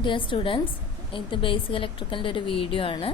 Dear students, ഇത് basic ഇലക്ട്രിക്കലിൻ്റെ ഒരു video ആണ്.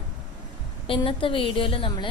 ഇന്നത്തെ വീഡിയോയിൽ നമ്മൾ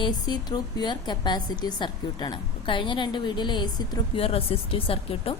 A C through pure capacitive സർക്യൂട്ടാണ്. കഴിഞ്ഞ രണ്ട് വീഡിയോയിൽ A C through pure resistive സർക്യൂട്ടും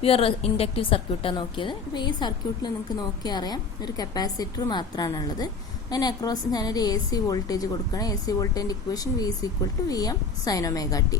പ്യുവർ ഇൻഡക്റ്റീവ് സർക്യൂട്ടാണ് നോക്കിയത്. അപ്പോൾ ഈ സർക്യൂട്ടിൽ നിങ്ങൾക്ക് നോക്കിയാൽ അറിയാം, ഒരു കപ്പാസിറ്റർ മാത്രമാണുള്ളത്. അതിന് അക്രോസ് ഞാനൊരു എ സി വോൾട്ടേജ് കൊടുക്കണം. എ സി വോൾട്ടേജിൻ്റെ equation V is equal to Vm sin omega t.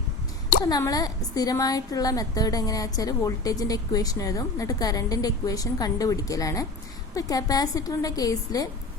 അപ്പോൾ നമ്മൾ സ്ഥിരമായിട്ടുള്ള മെത്തേഡ് എങ്ങനെയാണെന്ന് വെച്ചാൽ വോൾട്ടേജിൻ്റെ ഇക്വേഷൻ എഴുതും, എന്നിട്ട് കറണ്ടിൻ്റെ ഇക്വേഷൻ കണ്ടുപിടിക്കലാണ്. ഇപ്പോൾ കപ്പാസിറ്ററിൻ്റെ കേസിൽ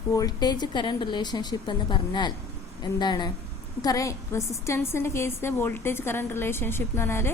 വോൾട്ടേജ് കറണ്ട് റിലേഷൻഷിപ്പ് എന്ന് പറഞ്ഞാൽ എന്താണ്? നമുക്കറിയാം, റെസിസ്റ്റൻസിൻ്റെ കേസിൽ വോൾട്ടേജ് കറണ്ട് റിലേഷൻഷിപ്പ് എന്ന് പറഞ്ഞാൽ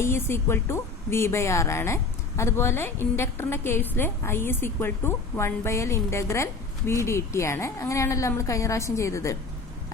I is equal to V/R ആണ്. അതുപോലെ ഇൻഡക്ടറിൻ്റെ കേസിൽ I is equal to 1/L integral V dt ആണ്. അങ്ങനെയാണല്ലോ നമ്മൾ കഴിഞ്ഞ പ്രാവശ്യം ചെയ്തത്.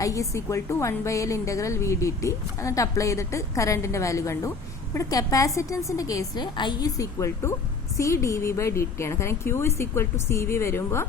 I is equal to 1/L integral V dt എന്നിട്ട് അപ്ലൈ ചെയ്തിട്ട് കറണ്ടിന്റെ വാല്യൂ കണ്ടു. ഇവിടെ കപ്പാസിറ്റൻസിന്റെ കേസിൽ I is equal to C dV/dt ആണ്. കാരണം Q is equal to CV വരുമ്പോൾ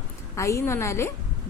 I എന്ന് പറഞ്ഞാൽ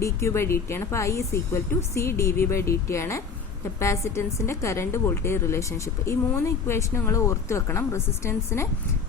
dQ/dt ആണ്. അപ്പോൾ I is equal to C dV/dt ആണ് കപ്പാസിറ്റൻസിന്റെ കറണ്ട് വോൾട്ടേജ് റിലേഷൻഷിപ്പ്. ഈ മൂന്ന് ഇക്വേഷൻ നിങ്ങൾ ഓർത്ത് വെക്കണം. റെസിസ്റ്റൻസിന്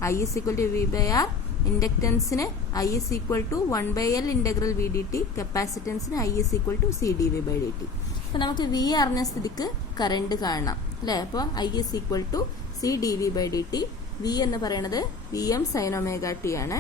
I is equal to V/R, ഇൻഡക്റ്റൻസിന് I is equal to 1/L integral V dt, കപ്പാസിറ്റൻസിന് I is equal to C dV/dt. അപ്പോൾ നമുക്ക് V അറിഞ്ഞ സ്ഥിതിക്ക് കറണ്ട് കാണാം അല്ലേ? അപ്പോൾ I is equal to C dV/dt. V എന്ന് പറയുന്നത് Vm sin omega t ആണ്.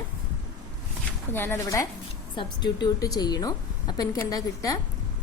അപ്പോൾ ഞാനതിവിടെ സബ്സ്റ്റിറ്റ്യൂട്ട് ചെയ്യണു. അപ്പോൾ എനിക്ക് എന്താ കിട്ടുക?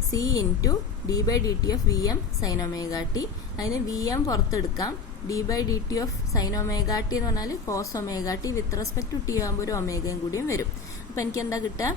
C into d/dt of Vm sin omega t. അതിന് Vm പുറത്തെടുക്കാം. d/dt of sin omega t എന്ന് പറഞ്ഞാൽ cos omega t with respect to t ആകുമ്പോൾ ഒരു ഒമേഗയും കൂടിയും വരും. അപ്പോൾ എനിക്ക് എന്താ കിട്ടുക?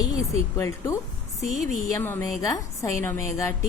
I is equal to C Vm omega sin omega t.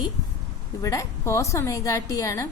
ഇവിടെ cos omega t ആണ്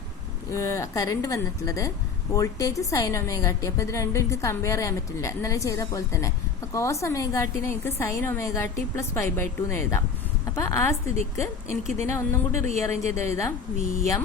കറണ്ട് വന്നിട്ടുള്ളത്, വോൾട്ടേജ് സൈൻ ഒമേഗ ടി. അപ്പോൾ ഇത് രണ്ടും എനിക്ക് കമ്പയർ ചെയ്യാൻ പറ്റില്ല, ഇന്നലെ ചെയ്ത പോലെ തന്നെ. അപ്പോൾ കോസ് ഒമേഗ ടിനെ എനിക്ക് സൈൻ ഒമേഗ ടി പ്ലസ് 5/2 എന്ന് എഴുതാം. അപ്പോൾ ആ സ്ഥിതിക്ക് എനിക്കിതിനെ ഒന്നും കൂടി റീഅറേഞ്ച് ചെയ്ത് എഴുതാം. Vm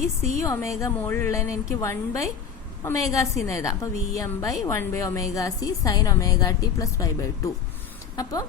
ഈ സി ഒമേഗ മുകളിലുള്ളതിന് എനിക്ക് 1/ωc എന്ന് എഴുതാം. അപ്പോൾ Vm/1/ωc sign omega T plus 5/2. അപ്പോൾ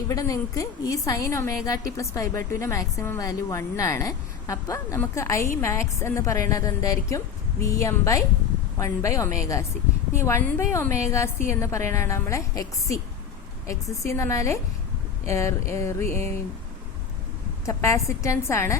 ഇവിടെ നിങ്ങൾക്ക് ഈ സൈൻ ഒമേഗ ടി പ്ലസ് 5/2ന്റെ മാക്സിമം വാല്യൂ 1 ആണ്. അപ്പോൾ നമുക്ക് I മാക്സ് എന്ന് പറയുന്നത് എന്തായിരിക്കും? Vm/1/ωc. ഈ 1/ωc എന്ന് പറയുന്നതാണ് നമ്മളെ XC എന്ന് പറഞ്ഞാൽ കപ്പാസിറ്റൻസ് ആണ്.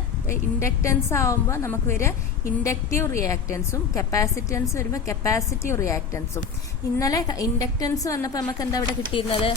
ഇൻഡക്റ്റൻസ് ആവുമ്പോൾ നമുക്ക് വരിക ഇൻഡക്റ്റീവ് റിയാക്റ്റൻസും, കപ്പാസിറ്റൻസ് വരുമ്പോൾ കപ്പാസിറ്റീവ് റിയാക്റ്റൻസും. ഇന്നലെ ഇൻഡക്റ്റൻസ് വന്നപ്പോൾ നമുക്ക് എന്താ ഇവിടെ കിട്ടിയിരുന്നത്?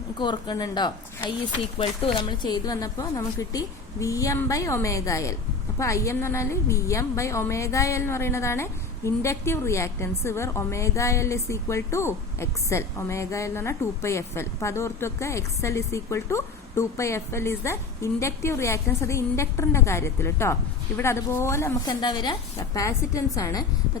നമുക്ക് ഓർക്കുന്നുണ്ടോ? I is equal to നമ്മൾ ചെയ്തു വന്നപ്പോൾ നമുക്ക് കിട്ടി Vm/ωL. അപ്പോൾ I എന്ന് പറഞ്ഞാൽ Vm/ωL എന്ന് പറയുന്നതാണ് inductive reactance, where ωL is equal to XL. ωL എന്ന് പറഞ്ഞാൽ 2πfL. അപ്പോൾ അത് ഓർത്ത് വെക്കുക. XL is equal to 2πfL is the inductive reactance. അത് ഇൻഡക്ടറിന്റെ കാര്യത്തിൽ കേട്ടോ. ഇവിടെ അതുപോലെ നമുക്ക് എന്താ വരിക? കപ്പാസിറ്റൻസ് ആണ്. അപ്പോൾ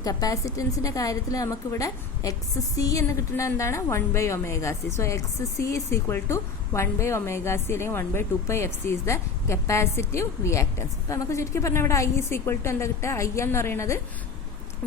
കപ്പാസിറ്റൻസിന്റെ കാര്യത്തിൽ നമുക്കിവിടെ XC എന്ന് കിട്ടുന്നത് എന്താണ്? 1/ωc. So XC is equal to 1/ωc അല്ലെങ്കിൽ 1/2πfc is the capacitive reactance. അപ്പോൾ നമുക്ക് ചുരുക്കി പറഞ്ഞാൽ ഇവിടെ I is equal to എന്താ കിട്ടുക? I എന്ന് പറയുന്നത്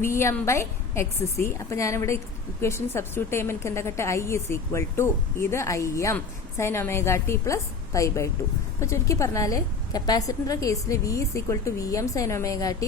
Vm/XC. അപ്പോൾ ഞാനിവിടെ ഇക്വേഷൻ സബ്സ്റ്റിറ്റ്യൂട്ട് ചെയ്യുമ്പോൾ എനിക്ക് എന്താ കിട്ടുക? I is equal to ഇത് Im sin omega t plus 5/2. അപ്പോൾ ചുരുക്കി പറഞ്ഞാൽ കപ്പാസിറ്ററിന്റെ കേസിൽ V is equal to Vm sin omega t,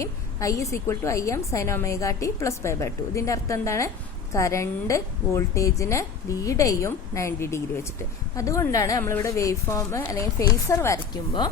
I is equal to Im sin omega t plus 5/2. ഇതിന്റെ അർത്ഥം എന്താണ്? കറണ്ട് വോൾട്ടേജിനെ ലീഡ് ചെയ്യും 90 ഡിഗ്രി വെച്ചിട്ട്. അതുകൊണ്ടാണ് നമ്മളിവിടെ വേവ് ഫോം അല്ലെങ്കിൽ ഫേസർ വരയ്ക്കുമ്പോൾ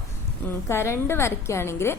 കറണ്ട് വരയ്ക്കുകയാണെങ്കിൽ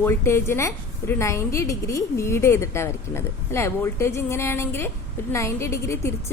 വോൾട്ടേജിനെ ഒരു 90 ഡിഗ്രി ലീഡ് ചെയ്തിട്ടാണ് വരയ്ക്കുന്നത് അല്ലേ? വോൾട്ടേജ് ഇങ്ങനെയാണെങ്കിൽ ഒരു 90 ഡിഗ്രി തിരിച്ച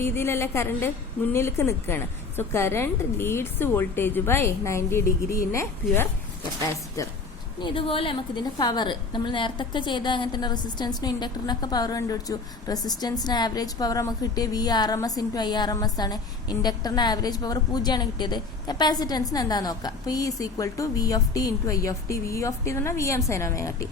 രീതിയിലല്ല കറണ്ട് മുന്നിലേക്ക് നിൽക്കുകയാണ്. So current leads voltage by 90 degree in a pure capacitor. ഇനി ഇതുപോലെ നമുക്ക് ഇതിന്റെ പവർ നമ്മൾ നേരത്തെ ചെയ്ത അങ്ങനെ തന്നെ റെസിസ്റ്റൻസിനും ഇൻഡക്ടറിനൊക്കെ പവർ കണ്ടുപിടിച്ചു. റെസിസ്റ്റൻസിന് ആവറേജ് പവർ നമുക്ക് കിട്ടിയ Vrms × Irms ആണ്. ഇൻഡക്ടറിന് ആവറേജ് പവർ 0 ആണ് കിട്ടിയത്. കപ്പാസിറ്റൻസിന് എന്താ നോക്കാം. അപ്പോൾ E is equal to V of t × I of t. V of t എന്ന് പറഞ്ഞാൽ Vm sin omega t.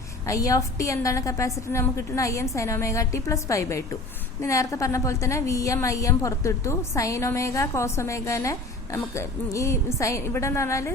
I of t എന്താണ്? കപ്പാസിറ്ററിന് നമുക്ക് കിട്ടുന്ന Im sin omega t plus 5/2. ഇനി നേരത്തെ പറഞ്ഞ പോലെ തന്നെ Vm Im പുറത്തെടുത്തു. സൈൻ ഒമേഗ കോസ് ഒമേഗനെ നമുക്ക് ഈ സൈൻ ഇവിടെ എന്ന് പറഞ്ഞാൽ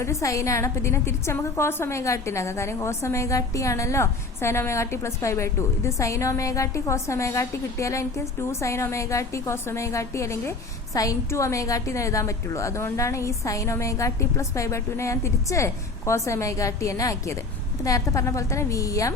ഒരു സൈനാണ്. അപ്പോൾ ഇതിനെ തിരിച്ച് നമുക്ക് കോസ് ഒമേഗ ടിനാക്കാം. കാര്യം കോസ് ഒമേഗ ടി ആണല്ലോ സൈൻ ഒമേഗ ടി പ്ലസ് 5/2. ഇത് sine omega T cos omega T കിട്ടിയാൽ എനിക്ക് 2 sine omega T cos omega T അല്ലെങ്കിൽ സൈൻ 2 ഒമേഗ ടി എന്ന് എഴുതാൻ പറ്റുള്ളൂ. അതുകൊണ്ടാണ് ഈ സൈൻ ഒമേഗ ടി പ്ലസ് 5/2നെ ഞാൻ തിരിച്ച് കോസ് ഒമേഗ ടി തന്നെ ആക്കിയത്. നേരത്തെ പറഞ്ഞ പോലെ തന്നെ Vm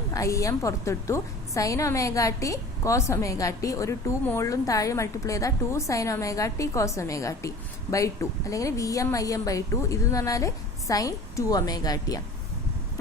Im പുറത്തെടുത്തു. Sine omega T cos omega t, ഒരു 2 മുകളിലും താഴെ മൾട്ടിപ്ലൈ ചെയ്താൽ 2 sine omega T cos omega t by 2, അല്ലെങ്കിൽ VMIM/2. ഇത് എന്ന് പറഞ്ഞാൽ സൈൻ 2 ഒമേഗ ടി ആണ്.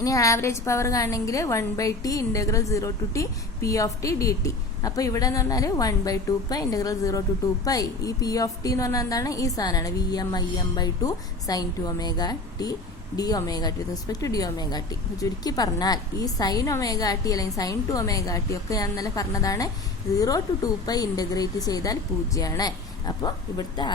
ഇനി ആവറേജ് പവർ കാണണമെങ്കിൽ 1/t integral 0 to t p of t dt. അപ്പൊ ഇവിടെ എന്ന് പറഞ്ഞാൽ 1/2π ഇന്റഗ്രൽ 0 to 2π. ഈ p of t എന്ന് പറഞ്ഞാൽ എന്താണ്? ഈ സാധനമാണ് VMIM/2 sine 2 omega t d omega t respect d omega t. ചുരുക്കി പറഞ്ഞാൽ ഈ സൈൻ ഒമേഗ ടി അല്ലെങ്കിൽ സൈൻ 2 ഒമേഗ ടി ഒക്കെ ഞാൻ ഇന്നലെ പറഞ്ഞതാണ് 0 to 2π ഇന്റഗ്രേറ്റ് ചെയ്താൽ 0 ആണ്. അപ്പോൾ ഇവിടുത്തെ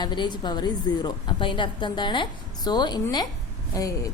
ആവറേജ് പവർ ഈസ് 0. അപ്പൊ അതിന്റെ അർത്ഥം എന്താണ്? So in A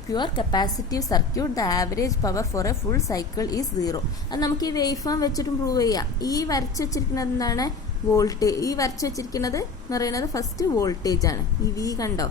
pure capacitive circuit the average power for a full cycle is 0. അത് നമുക്ക് ഈ വേവ് ഫോം വെച്ചിട്ടും പ്രൂവ് ചെയ്യാം. ഈ വരച്ചു വെച്ചിരിക്കുന്നത് എന്താണ്? വോൾട്ടേജ്. ഈ വരച്ചു വെച്ചിരിക്കുന്നത് എന്ന് പറയുന്നത് ഫസ്റ്റ് വോൾട്ടേജ് ആണ്. ഈ വി കണ്ടോ?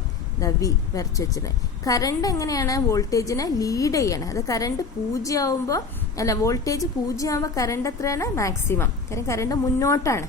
വി വരച്ചു വെച്ചിരുന്നത്. കറണ്ട് എങ്ങനെയാണ്? വോൾട്ടേജിനെ ലീഡ് ചെയ്യണം. അത് കറണ്ട് 0 ആവുമ്പോൾ അല്ല, വോൾട്ടേജ് 0 ആവുമ്പോൾ കറണ്ട് എത്രയാണ്? മാക്സിമം. കാരണം കറണ്ട് മുന്നോട്ടാണ്.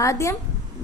ആദ്യം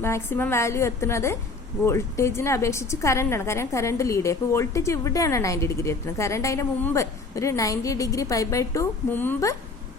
മാക്സിമം വാല്യൂ എത്തുന്നത് വോൾട്ടേജിനെ അപേക്ഷിച്ച് കറണ്ടാണ്. കാരണം കറണ്ട് ലീഡ് ചെയ്യും. അപ്പോൾ വോൾട്ടേജ് ഇവിടെയാണ് 90 ഡിഗ്രി എത്തുന്നത്. കറണ്ട് അതിന്റെ മുമ്പ് ഒരു 90 ഡിഗ്രി π/2 മുമ്പ്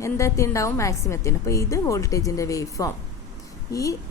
എന്തെത്തിണ്ടാവും? മാക്സിമം എത്തിണ്ട്. അപ്പോൾ ഇത് വോൾട്ടേജിന്റെ വേവ് ഫോം,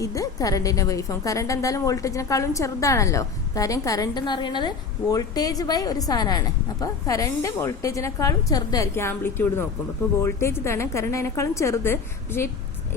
ഇത് കറണ്ടിന്റെ വേവ് ഫോം. കറണ്ട് എന്തായാലും വോൾട്ടേജിനെക്കാളും ചെറുതാണല്ലോ. കാര്യം കറണ്ട് എന്ന് പറയുന്നത് വോൾട്ടേജ് ബൈ ഒരു സാധനമാണ്. അപ്പൊ കറണ്ട് വോൾട്ടേജിനെക്കാളും ചെറുതായിരിക്കും ആംപ്ലിറ്റ്യൂഡ് നോക്കുമ്പോൾ. അപ്പൊ വോൾട്ടേജ് ഇതാണ്, കറണ്ട് അതിനേക്കാളും ചെറുത്. പക്ഷേ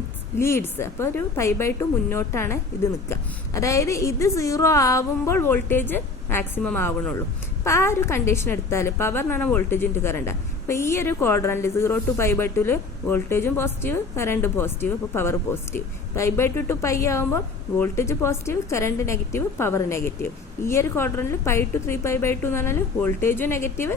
ഇറ്റ്സ് ലീഡ്സ്. അപ്പോൾ ഒരു π/2 മുന്നോട്ടാണ് ഇത് നിൽക്കുക. അതായത് ഇത് 0 ആവുമ്പോൾ വോൾട്ടേജ് മാക്സിമം ആവണുള്ളൂ. അപ്പൊ ആ ഒരു കണ്ടീഷൻ എടുത്താൽ പവർ എന്ന് പറഞ്ഞാൽ വോൾട്ടേജ് ഇൻറ്റു കറണ്ട്. അപ്പൊ ഈ ഒരു ക്വാഡ്രന്റിൽ 0 to π/2 വോൾട്ടേജും പോസിറ്റീവ്, കറണ്ട് പോസിറ്റീവ്, അപ്പോൾ പവർ പോസിറ്റീവ്. π/2 to π ആവുമ്പോൾ voltage positive, current negative, power negative. ഈ ഒരു ക്വാഡ്രന്റിൽ π to 3π/2 എന്ന് പറഞ്ഞാൽ voltage negative,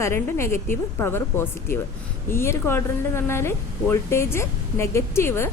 current negative, power positive. ഈ ഒരു ക്വാഡ്രന്റിൽ എന്ന് പറഞ്ഞാൽ voltage negative,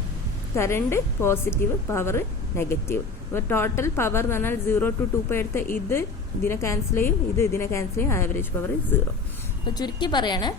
current positive, power negative. അപ്പോൾ ടോട്ടൽ പവർ എന്ന് പറഞ്ഞാൽ 0 to 2π എടുത്ത് ഇത് ഇതിനെ ക്യാൻസൽ ചെയ്യും, ഇത് ഇതിനെ ക്യാൻസൽ ചെയ്യും. Average power 0. അപ്പോൾ ചുരുക്കി പറയാണ്,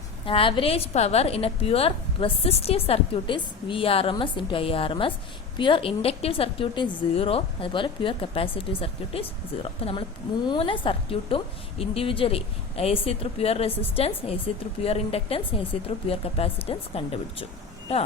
average power in a pure resistive circuit is VRMS into IRMS. Pure inductive circuit is 0. അതുപോലെ പ്യുവർ കപ്പാസിറ്റീവ് സർക്യൂട്ട് ഈസ് 0. അപ്പോൾ നമ്മൾ 3 സർക്യൂട്ടും individually AC through pure resistance, AC through pure inductance, AC through pure capacitance കണ്ടുപിടിച്ചു കേട്ടോ.